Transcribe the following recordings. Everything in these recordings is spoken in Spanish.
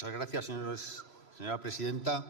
Muchas gracias, señora presidenta.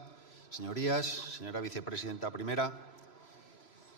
Señorías, señora vicepresidenta primera,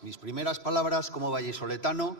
mis primeras palabras como vallisoletano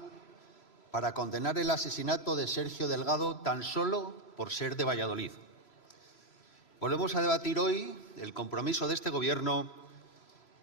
para condenar el asesinato de Sergio Delgado tan solo por ser de Valladolid. Volvemos a debatir hoy el compromiso de este Gobierno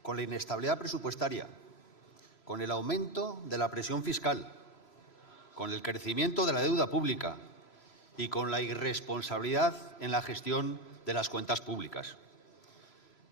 con la inestabilidad presupuestaria, con el aumento de la presión fiscal, con el crecimiento de la deuda pública y con la irresponsabilidad en la gestión de las cuentas públicas.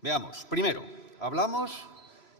Veamos, primero, hablamos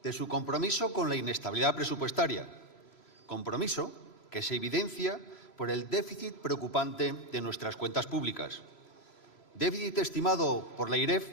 de su compromiso con la inestabilidad presupuestaria, compromiso que se evidencia por el déficit preocupante de nuestras cuentas públicas. Déficit estimado por la IREF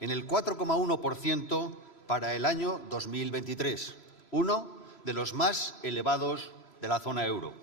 en el 4,1% para el año 2023, uno de los más elevados de la zona euro.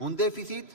Un déficit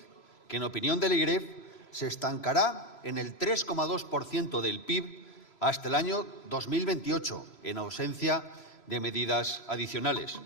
que, en opinión de la IREF, se estancará en el 3,2% del PIB hasta el año 2028, en ausencia de medidas adicionales.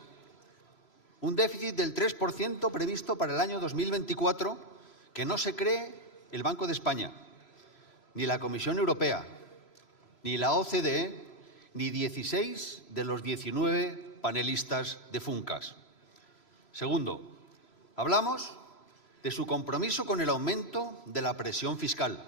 Un déficit del 3% previsto para el año 2024 que no se cree el Banco de España, ni la Comisión Europea, ni la OCDE, ni 16 de los 19 panelistas de Funcas. Segundo, hablamos de su compromiso con el aumento de la presión fiscal.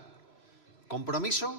Compromiso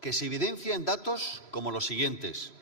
que se evidencia en datos como los siguientes.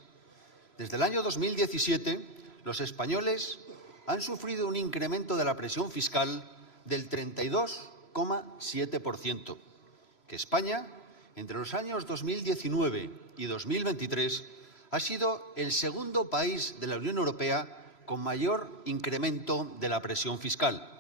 Desde el año 2017, los españoles han sufrido un incremento de la presión fiscal del 32,7%, que España, entre los años 2019 y 2023, ha sido el segundo país de la Unión Europea con mayor incremento de la presión fiscal,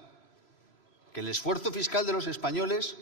que el esfuerzo fiscal de los españoles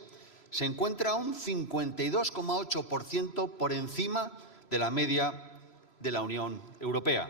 se encuentra un 52,8% por encima de la media de la Unión Europea.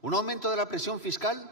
Un aumento de la presión fiscal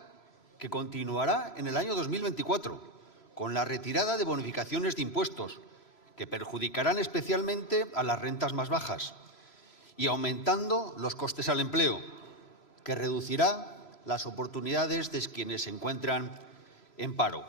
que continuará en el año 2024, con la retirada de bonificaciones de impuestos, que perjudicarán especialmente a las rentas más bajas, y aumentando los costes al empleo, que reducirá las oportunidades de quienes se encuentran en paro.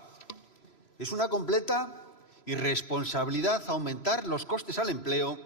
Es una completa irresponsabilidad aumentar los costes al empleo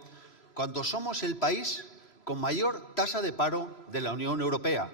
cuando somos el país con mayor tasa de paro de la Unión Europea,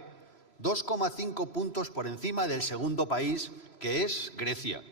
2,5 puntos por encima del segundo país, que es Grecia.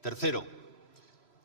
Tercero,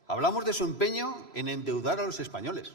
hablamos de su empeño en endeudar a los españoles,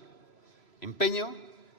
empeño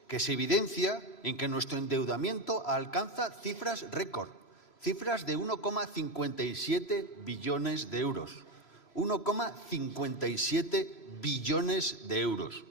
que se evidencia en que nuestro endeudamiento alcanza cifras récord, cifras de 1,57 billones de euros. 1,57 billones de euros.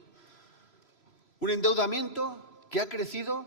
Un endeudamiento que ha crecido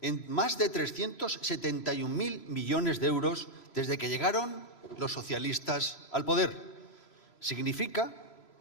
en más de 371.000 millones de euros desde que llegaron los socialistas al poder. Significa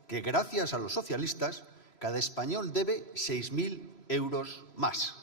que, gracias a los socialistas, cada español debe 6.000 euros más.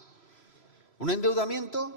Un endeudamiento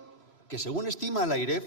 que, según estima la IREF,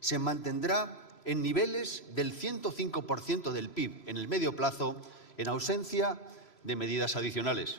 se mantendrá en niveles del 105% del PIB en el medio plazo, en ausencia de medidas adicionales.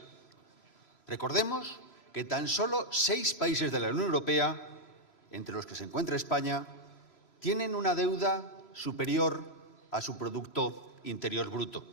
Recordemos que tan solo 6 países de la Unión Europea, entre los que se encuentra España, tienen una deuda superior a su Producto Interior Bruto.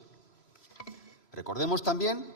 Recordemos también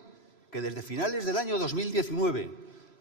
que desde finales del año 2019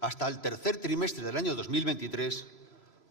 hasta el tercer trimestre del año 2023,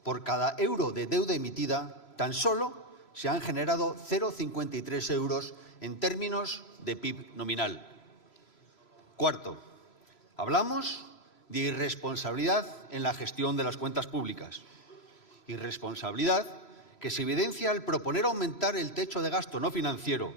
por cada euro de deuda emitida, tan solo se han generado 0,53 euros en términos de PIB nominal. Cuarto, hablamos de irresponsabilidad en la gestión de las cuentas públicas. Irresponsabilidad que se evidencia al proponer aumentar el techo de gasto no financiero,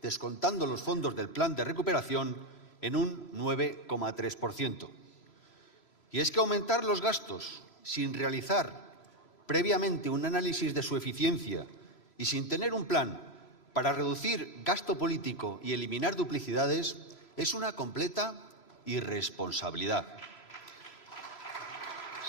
descontando los fondos del Plan de Recuperación, en un 9,3%. Y es que aumentar los gastos sin realizar previamente un análisis de su eficiencia y sin tener un plan para reducir gasto político y eliminar duplicidades es una completa irresponsabilidad.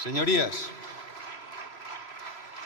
Señorías,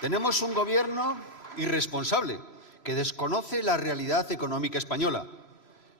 tenemos un Gobierno irresponsable que desconoce la realidad económica española.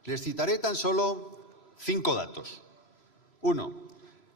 Les citaré tan solo 5 datos. 1.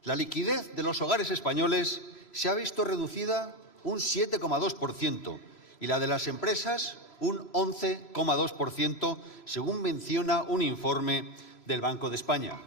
La liquidez de los hogares españoles se ha visto reducida un 7,2% y la de las empresas un 11,2%, según menciona un informe del Banco de España.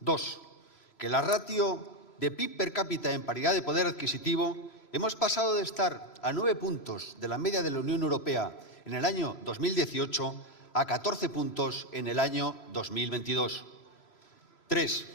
2. Que la ratio de PIB per cápita en paridad de poder adquisitivo hemos pasado de estar a 9 puntos de la media de la Unión Europea en el año 2018 a 14 puntos en el año 2022. 3.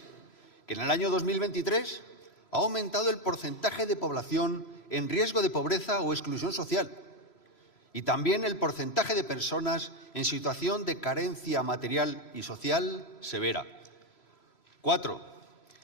Que en el año 2023 ha aumentado el porcentaje de población en riesgo de pobreza o exclusión social y también el porcentaje de personas en situación de carencia material y social severa. 4.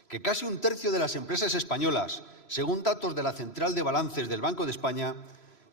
Que casi un tercio de las empresas españolas, según datos de la Central de Balances del Banco de España,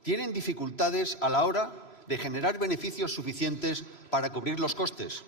tienen dificultades a la hora de generar beneficios suficientes para cubrir los costes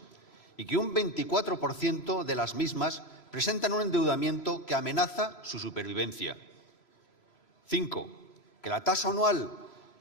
y que un 24% de las mismas presentan un endeudamiento que amenaza su supervivencia. 5. Que la tasa anual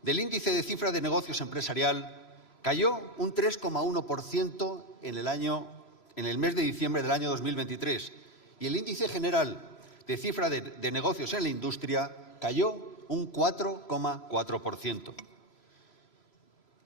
del índice de cifra de negocios empresarial cayó un 3,1% en el mes de diciembre del año 2023 y el índice general de cifra de negocios en la industria cayó un 4,4%.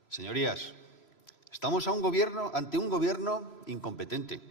Señorías, estamos ante un gobierno incompetente,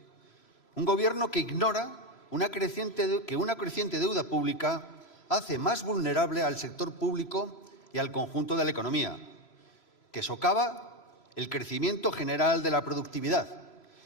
un gobierno que ignora que una creciente deuda pública hace más vulnerable al sector público y al conjunto de la economía, que socava el crecimiento general de la productividad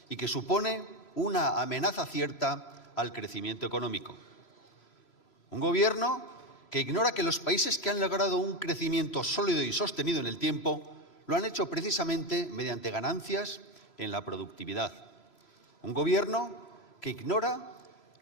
y que supone una amenaza cierta al crecimiento económico. Un gobierno que ignora que los países que han logrado un crecimiento sólido y sostenido en el tiempo lo han hecho precisamente mediante ganancias en la productividad. Un gobierno que ignora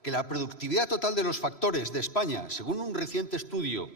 que la productividad total de los factores de España, según un reciente estudio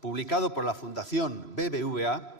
publicado por la Fundación BBVA,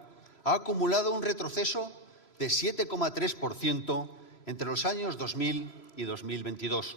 ha acumulado un retroceso de 7,3% entre los años 2000 y 2022.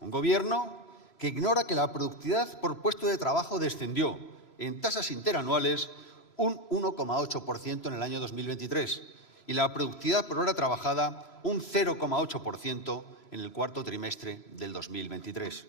Un gobierno que ignora que la productividad por puesto de trabajo descendió en tasas interanuales un 1,8% en el año 2023 y la productividad por hora trabajada un 0,8% en el cuarto trimestre del 2023.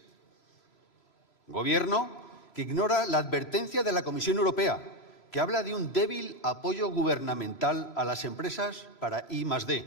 Un gobierno que ignora la advertencia de la Comisión Europea, que habla de un débil apoyo gubernamental a las empresas para I+D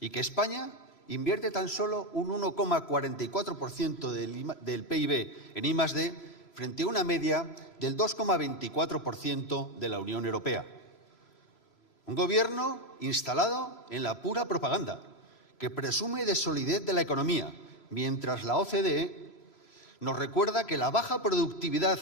y que España invierte tan solo un 1,44% del PIB en I+D frente a una media del 2,24% de la Unión Europea. Un gobierno instalado en la pura propaganda, que presume de solidez de la economía, mientras la OCDE nos recuerda que la baja productividad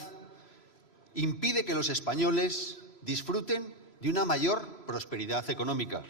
impide que los españoles disfruten de una mayor prosperidad económica.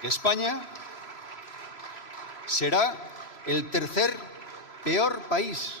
Que España será el tercer peor país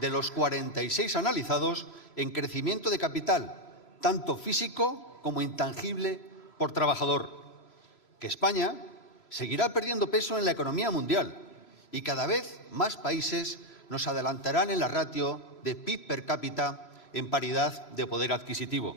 de los 46 analizados en crecimiento de capital, tanto físico como intangible por trabajador. Que España seguirá perdiendo peso en la economía mundial y cada vez más países nos adelantarán en la ratio de PIB per cápita en paridad de poder adquisitivo.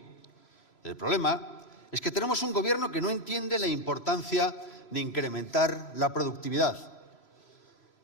El problema es que tenemos un gobierno que no entiende la importancia de incrementar la productividad.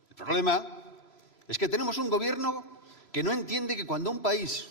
El problema es que tenemos un gobierno que no entiende que cuando un país,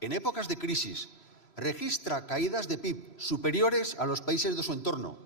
en épocas de crisis, registra caídas de PIB superiores a los países de su entorno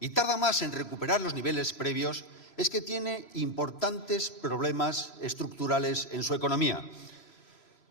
y tarda más en recuperar los niveles previos, es que tiene importantes problemas estructurales en su economía.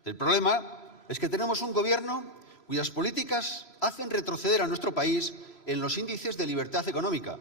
El problema es que tenemos un gobierno cuyas políticas hacen retroceder a nuestro país en los índices de libertad económica.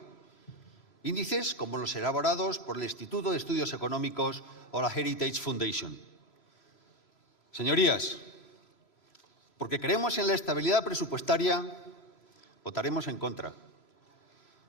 Índices como los elaborados por el Instituto de Estudios Económicos o la Heritage Foundation. Señorías, porque creemos en la estabilidad presupuestaria, votaremos en contra.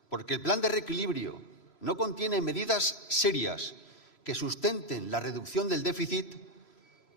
Porque el plan de reequilibrio no contiene medidas serias que sustenten la reducción del déficit,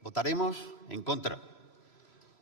votaremos en contra.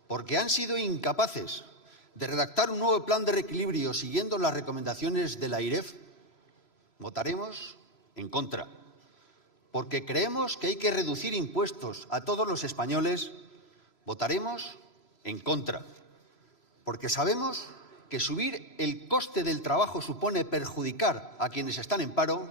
Porque han sido incapaces de redactar un nuevo plan de reequilibrio siguiendo las recomendaciones de la AIREF, votaremos en contra. Porque creemos que hay que reducir impuestos a todos los españoles, votaremos en contra. Porque sabemos que subir el coste del trabajo supone perjudicar a quienes están en paro,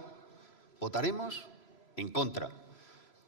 votaremos en contra.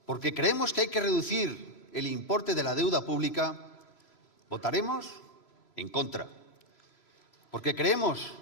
Porque creemos que hay que reducir el importe de la deuda pública, votaremos en contra. Porque creemos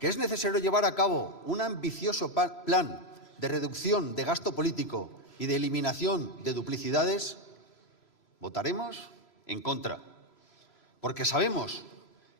que es necesario llevar a cabo un ambicioso plan de reducción de gasto político y de eliminación de duplicidades, votaremos en contra, porque sabemos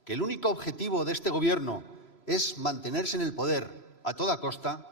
que el único objetivo de este Gobierno es mantenerse en el poder a toda costa.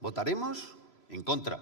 Votaremos en contra.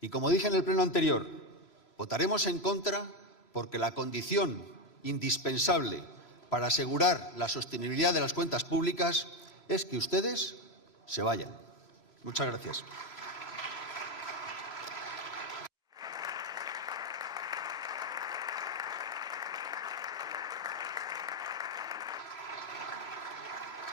Y como dije en el pleno anterior, votaremos en contra porque la condición indispensable para asegurar la sostenibilidad de las cuentas públicas es que ustedes se vayan. Muchas gracias.